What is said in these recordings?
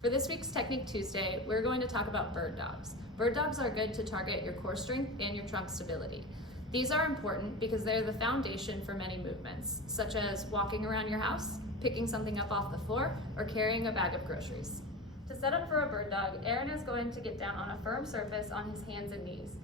For this week's Technique Tuesday, we're going to talk about bird dogs. Bird dogs are good to target your core strength and your trunk stability. These are important because they're the foundation for many movements, such as walking around your house, picking something up off the floor, or carrying a bag of groceries. To set up for a bird dog, Aaron is going to get down on a firm surface on his hands and knees.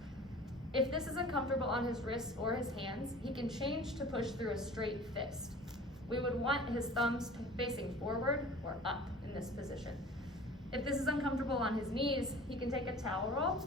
If this isn't comfortable on his wrists or his hands, he can change to push through a straight fist. We would want his thumbs facing forward or up in this position. If this is uncomfortable on his knees, he can take a towel roll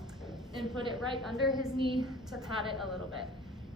and put it right under his knee to pat it a little bit.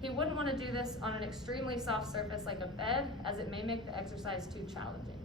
He wouldn't want to do this on an extremely soft surface like a bed, as it may make the exercise too challenging.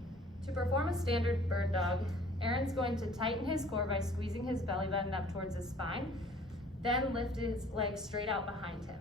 To perform a standard bird dog, Aaron's going to tighten his core by squeezing his belly button up towards his spine, then lift his legs straight out behind him.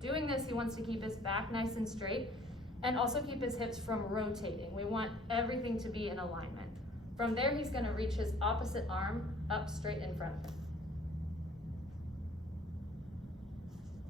Doing this, he wants to keep his back nice and straight and also keep his hips from rotating. We want everything to be in alignment. From there, he's going to reach his opposite arm up straight in front of him.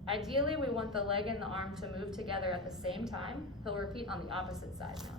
Ideally, we want the leg and the arm to move together at the same time. He'll repeat on the opposite side now.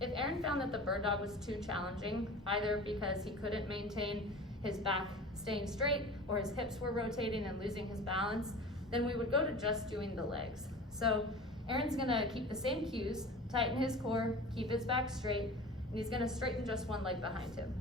If Aaron found that the bird dog was too challenging, either because he couldn't maintain his back staying straight or his hips were rotating and losing his balance, then we would go to just doing the legs. So Aaron's gonna keep the same cues, tighten his core, keep his back straight, and he's gonna straighten just one leg behind him.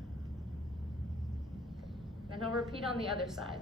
Then he'll repeat on the other side.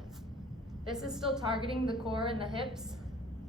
This is still targeting the core and the hips,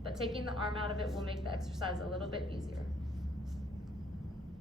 but taking the arm out of it will make the exercise a little bit easier.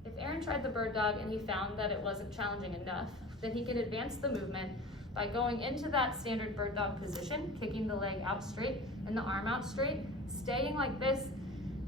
If Aaron tried the bird dog and he found that it wasn't challenging enough, then he can advance the movement by going into that standard bird dog position, kicking the leg out straight and the arm out straight. Staying like this,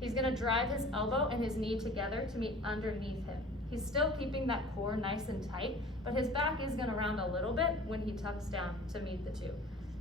he's gonna drive his elbow and his knee together to meet underneath him. He's still keeping that core nice and tight, but his back is gonna round a little bit when he tucks down to meet the two.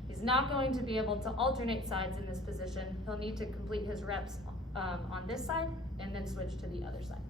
He's not going to be able to alternate sides in this position. He'll need to complete his reps on this side and then switch to the other side.